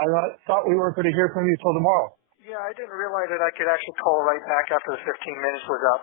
I thought we weren't going to hear from you till tomorrow. Yeah, I didn't realize that I could actually call right back after the 15 minutes was up.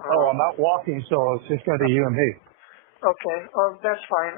I'm out walking, so it's just going to be you and me. Okay, that's fine.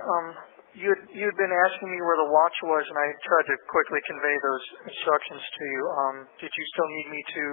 You'd been asking me where the watch was, and I tried to quickly convey those instructions to you. Did you still need me to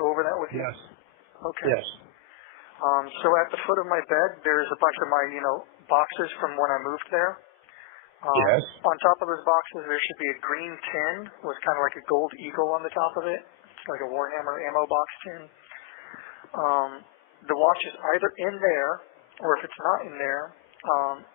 go over that with you? Yes. Okay. Yes. So at the foot of my bed, there's a bunch of my, boxes from when I moved there. Yes. On top of those boxes, there should be a green tin with kind of like a gold eagle on the top of it. It's like a Warhammer ammo box tin. The watch is either in there, or if it's not in there,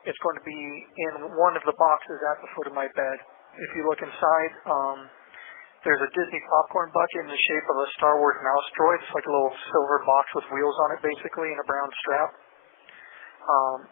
it's going to be in one of the boxes at the foot of my bed. If you look inside, there's a Disney popcorn bucket in the shape of a Star Wars mouse droid. It's like a little silver box with wheels on it, basically, and a brown strap.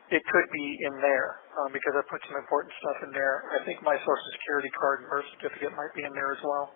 It could be in there because I put some important stuff in there. I think my Social Security card and birth certificate might be in there as well.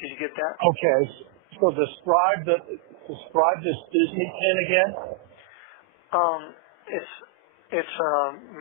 Did you get that? Okay. So describe this Disney tin again. It's a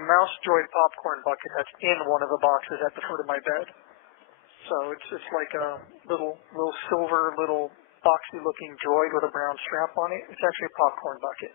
mouse droid popcorn bucket that's in one of the boxes at the foot of my bed. So it's like a little silver boxy looking droid with a brown strap on it. It's actually a popcorn bucket.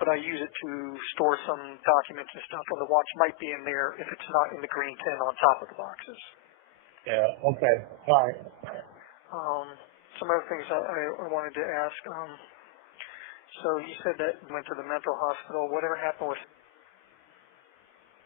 But I use it to store some documents and stuff, and the watch might be in there if it's not in the green tin on top of the boxes. Yeah, okay. All right. Some other things I wanted to ask. So you said that you went to the mental hospital. Whatever happened with...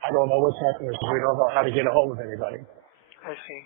I don't know what's happening. We don't know how to get a hold of anybody. I see.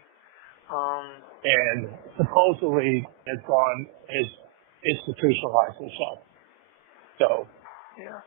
And supposedly has institutionalized himself. So. Yeah.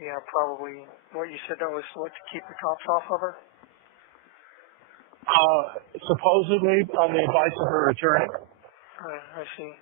Yeah, probably. What you said that was what, to keep the cops off of her? Supposedly on the advice of her attorney. I see.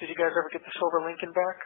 Did you guys ever get the silver Lincoln back?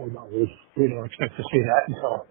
Oh, no, we don't expect to see that until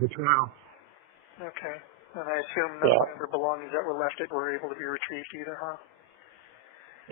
the trial. Okay. And I assume none of the belongings that were left were able to be retrieved either, huh?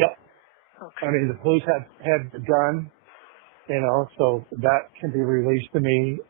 Yep. Okay. I mean, the police had the gun, so that can be released to me.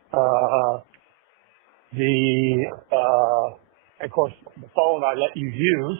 Of course, the phone I let you use,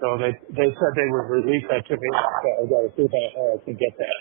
So they said they would release that to me. So I got to see how I can get that.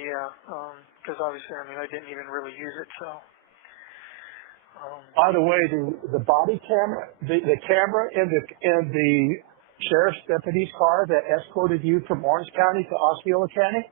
Yeah, because obviously, I didn't even really use it, so. By the way, the body camera, the camera in the sheriff's deputy's car that escorted you from Orange County to Osceola County,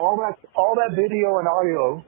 all that video and audio,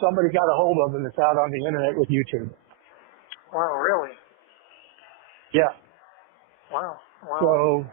somebody got a hold of, and it's out on the internet with YouTube. Wow, really? Yeah. Wow. So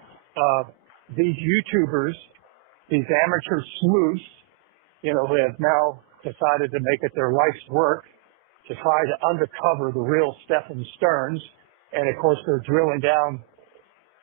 these YouTubers, these amateur sleuths, who have now decided to make it their life's work to try to uncover the real Stephan Sterns, and of course they're drilling down,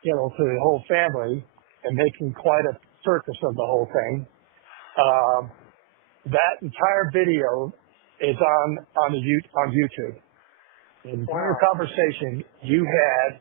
to the whole family and making quite a circus of the whole thing. That entire video is on YouTube. The entire conversation you had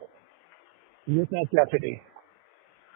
with that deputy.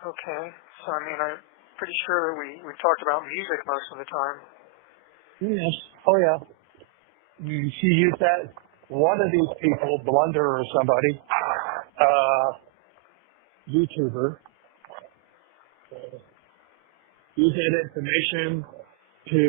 Okay. So, I'm pretty sure we talked about music most of the time. Yes. Oh, yeah. She used that. One of these people, Blunder or somebody, YouTuber, used that information to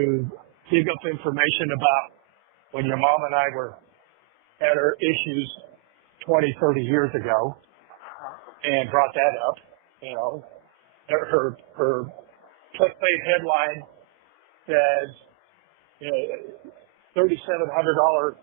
dig up information about when your mom and I had our issues 20, 30 years ago, and brought that up. Her clickbait headline says, $3,700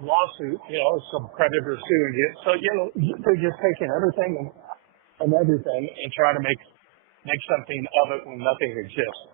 lawsuit, some creditor suing you. So, they're just taking everything and everything and trying to make something of it when nothing exists.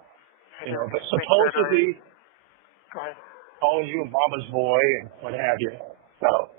But supposedly calling you a mama's boy and what have you. So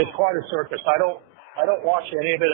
it's quite a circus. I don't watch any of it.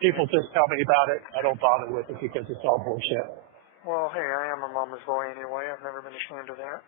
People just tell me about it. I don't bother with it because it's all bullshit. Well, hey, I am a mama's boy anyway. I've never been ashamed of that.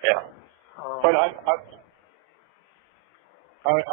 Yeah. But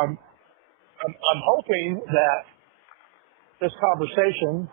I'm hoping that this conversation,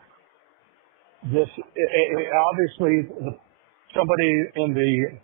obviously somebody in the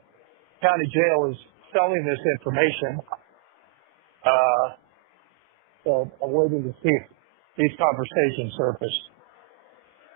county jail is selling this information. So I'm waiting to see if these conversations surface,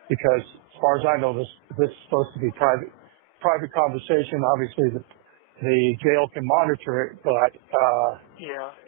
because as far as I know, this is supposed to be private conversation. Obviously, the jail can monitor it, but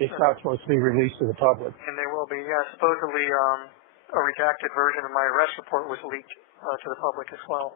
it's not supposed to be released to the public. And there will be, supposedly a redacted version of my arrest report was leaked to the public as well.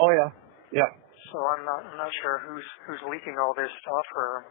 Oh yeah. So I'm not sure who's leaking all this stuff, or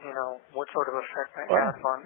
what sort of effect that has on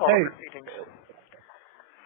all the proceedings.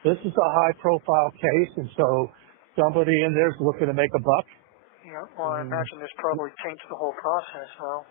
This is a high-profile case, and so somebody in there is looking to make a buck. Yeah. Well, I imagine this probably taints the whole process, though.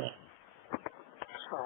Yeah. So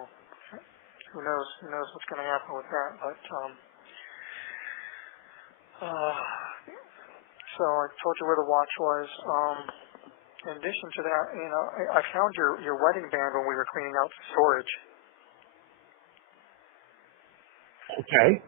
who knows what's going to happen with that? But so I told you where the watch was. In addition to that, I found your wedding band when we were cleaning out storage. Okay.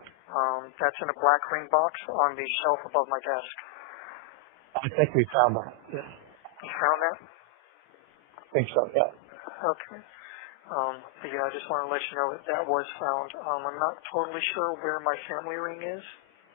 That's in a black ring box on the shelf above my desk. I think we found that. Yeah. You found that? I think so, yeah. Okay. But yeah, I just want to let you know that was found. I'm not totally sure where my family ring is.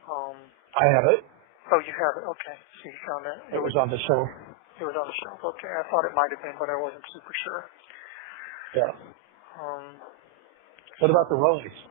I have it. Oh, you have it. Okay. So you found that. It was on the shelf. It was on the shelf. Okay. I thought it might have been, but I wasn't super sure. Yeah. What about the Rollies?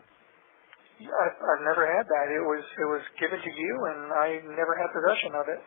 I've never had that. It was given to you, and I never had possession of it.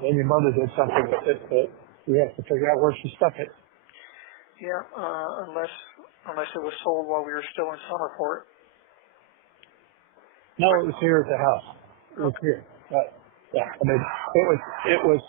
Then your mother did something with it, but we have to figure out where she stuck it. Yeah, unless it was sold while we were still in Summerport. No, it was here at the house. It was here. Yeah, I mean, it was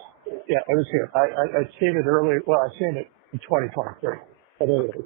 here. I seen it earlier. Well, I seen it in 2023. But anyway,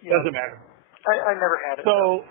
doesn't matter. I never had it. So,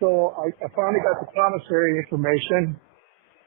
so I finally got the commissary information.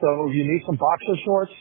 So you need some boxer shorts?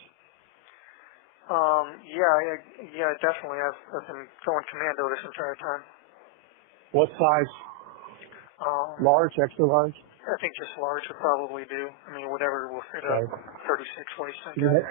Yeah, definitely. I've been going commando this entire time. What size? Large, extra large? I think just large would probably do. I mean, whatever will fit a 36 waist, I guess.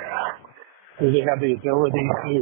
Do they have the ability to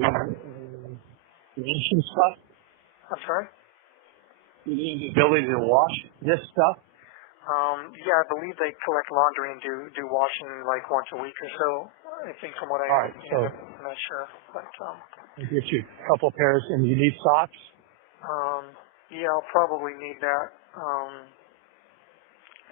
wash and stuff? I'm sorry? Do they have the ability to wash this stuff? Yeah, I believe they collect laundry and do washing like once a week or so. I think from what I so I'm not sure, but I'll get you a couple pairs, and you need socks. Yeah, I'll probably need that.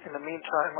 In the meantime,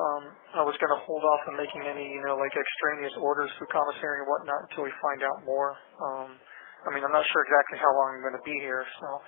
I was going to hold off on making any like extraneous orders through commissary and whatnot until we find out more. I mean, I'm not sure exactly how long I'm going to be here, so.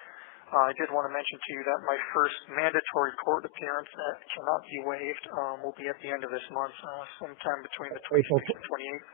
I did want to mention to you that my first mandatory court appearance that cannot be waived will be at the end of this month, sometime between the 26th and 28th.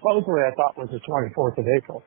Supposedly, I thought was the 24th of April.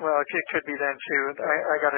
Well, it could be then too. I got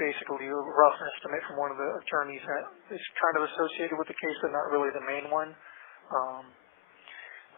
basically a rough estimate from one of the attorneys that is kind of associated with the case, but not really the main one.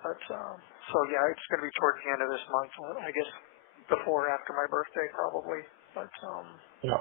So yeah, it's going to be towards the end of this month. I guess before or after my birthday, probably. But, yeah.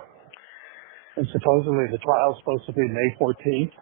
And supposedly the trial's supposed to be May 14th.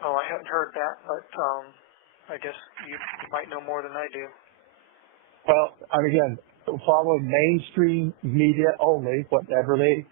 Oh, I hadn't heard that, but I guess you might know more than I do. Well, again, follow mainstream media only, whatever they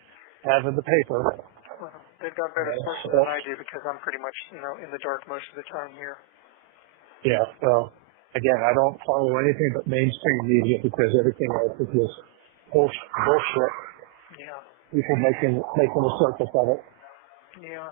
have in the paper. Well, they've got better sources than I do because I'm pretty much, in the dark most of the time here. Yeah, well, again, I don't follow anything but mainstream media because everything else is just bullshit. Yeah. People making a circus of it. Yeah.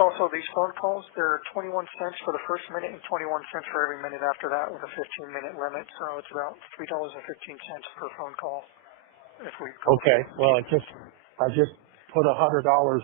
Also these phone calls, they're 21 cents for the first minute and 21 cents for every minute after that with a 15-minute limit. So it's about $3.15 per phone call. Okay. Well, I just put $100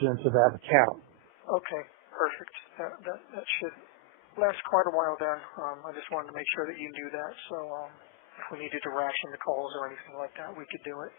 into that account. Okay. Perfect. That should last quite a while then. I just wanted to make sure that you knew that. So if we needed to ration the calls or anything like that, we could do it.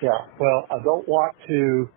Yeah. Well, I don't want to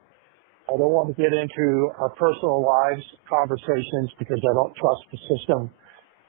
get into our personal lives conversations because I don't trust the system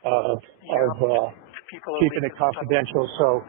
of keeping it confidential. So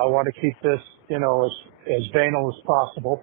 I want to keep this, as banal as possible.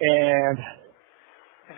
And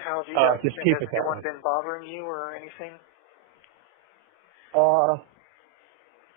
how have you guys just been? keep Has it that anyone way. been bothering you or anything?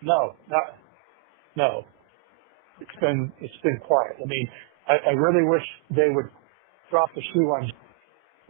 No. It's been quiet. I mean, I really wish they would drop the shoe on,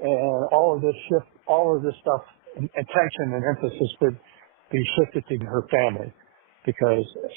and all of this stuff, and attention and emphasis would be shifted to her family, because as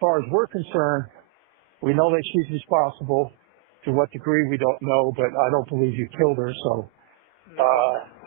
far as we're concerned, we know that she's responsible. To what degree we don't know, but I don't believe you killed her. So No,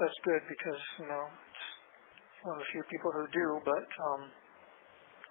that's good, because it's one of the few people who do, but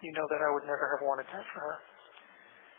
you know that I would never have wanted that for her.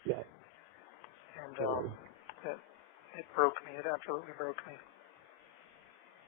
yeah. And it broke me. It absolutely broke me.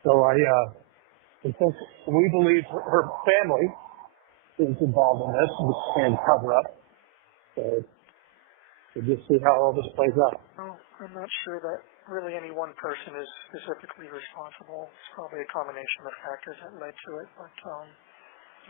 So I think we believe her family is involved in this and cover up. So we'll just see how all this plays out. Well, I'm not sure that really any one person is specifically responsible. It's probably a combination of factors that led to it, but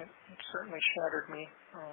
it certainly shattered me. I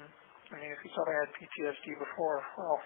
mean, if you thought I had PTSD before, well,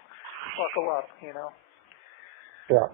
buckle up, Yeah.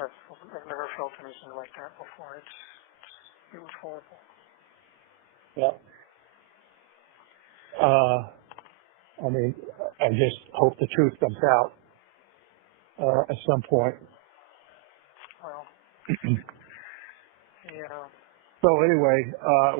I've never felt anything like that before. It was horrible. Yeah. I mean, I just hope the truth comes out at some point. Well, yeah. So anyway,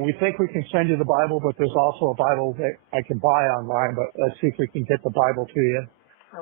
we think we can send you the Bible, but there's also a Bible that I can buy online, but let's see if we can get the Bible to you.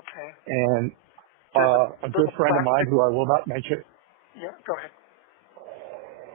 Okay. And a good Little friend of mine plastic. who I will not mention, Yeah, go ahead.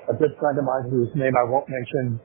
a good friend of mine whose name I won't mention,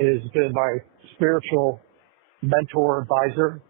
has been my spiritual mentor advisor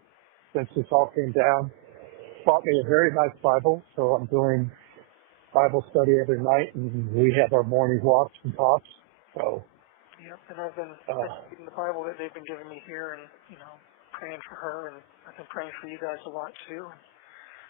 since this all came down. Bought me a very nice Bible, so I'm doing Bible study every night, and we have our morning walks and talks. So, Yep, and I've been reading the Bible that they've been giving me here, and praying for her, and I've been praying for you guys a lot too. And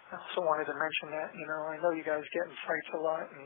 I also wanted to mention that I know you guys get in fights a lot and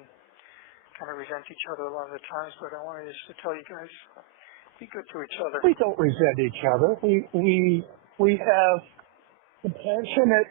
kind of resent each other a lot of the times, but I wanted just to tell you guys, be good to each other. we don't resent each other. We have compassionate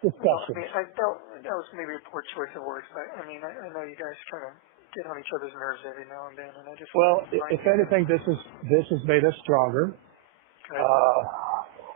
discussions. I mean, that was maybe a poor choice of words, but I mean, I know you guys kind of get on each other's nerves every now and then, and I just Well, if anything, this has made us stronger.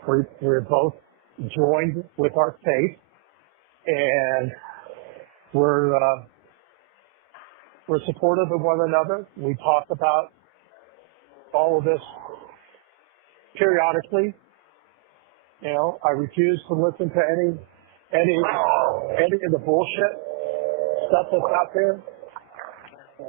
We're both joined with our faith, and we're supportive of one another. We talk about all of this periodically. I refuse to listen to any of the bullshit stuff that's out there. I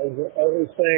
always say,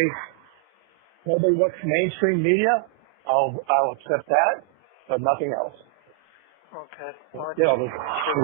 nobody watches mainstream media. I'll accept that, but nothing else. Okay. Well, There's a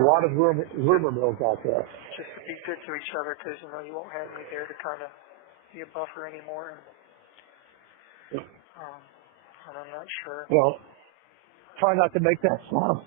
lot of rumor mills out there. Just to be good to each other, because you won't have me there to kind of be a buffer anymore, and I'm not sure. Well, try not to make that sound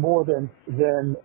more than what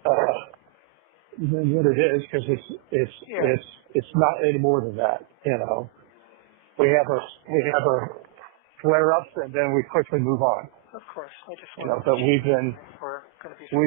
it is, because it's not any more than that. We have our flare ups, and then we quickly move on. Of course, I just want but we've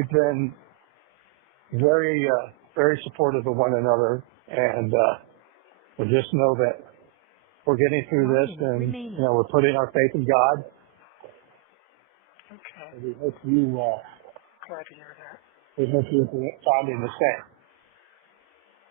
been very very supportive of one another, and we just know that we're getting through this, and we're putting our faith in God. Okay. And we hope you glad to hear that. we hope you're finding the same.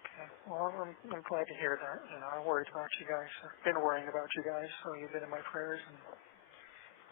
Okay. Well, I'm glad to hear that. I worried about you guys. I've been worrying about you guys, so you've been in my prayers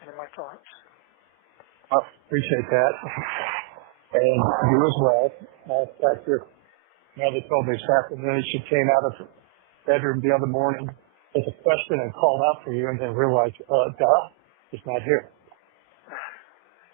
and in my thoughts. Appreciate that. And you as well. In fact, your mother told me this afternoon she came out of her bedroom the other morning with a question and called out for you, and then realized, he's not here.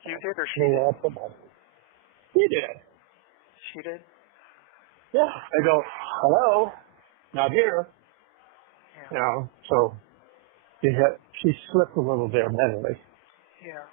You did, or she did? He did. She did? Yeah. I go, hello, not here. Yeah. So she slipped a little there mentally. Yeah.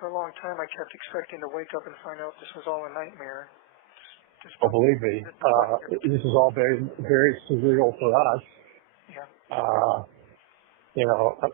For a long time, I kept expecting to wake up and find out this was all a nightmare. Believe me, this is all very, very surreal for us. Yeah.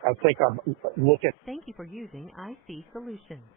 I think I'm looking. Thank you for using IC Solutions.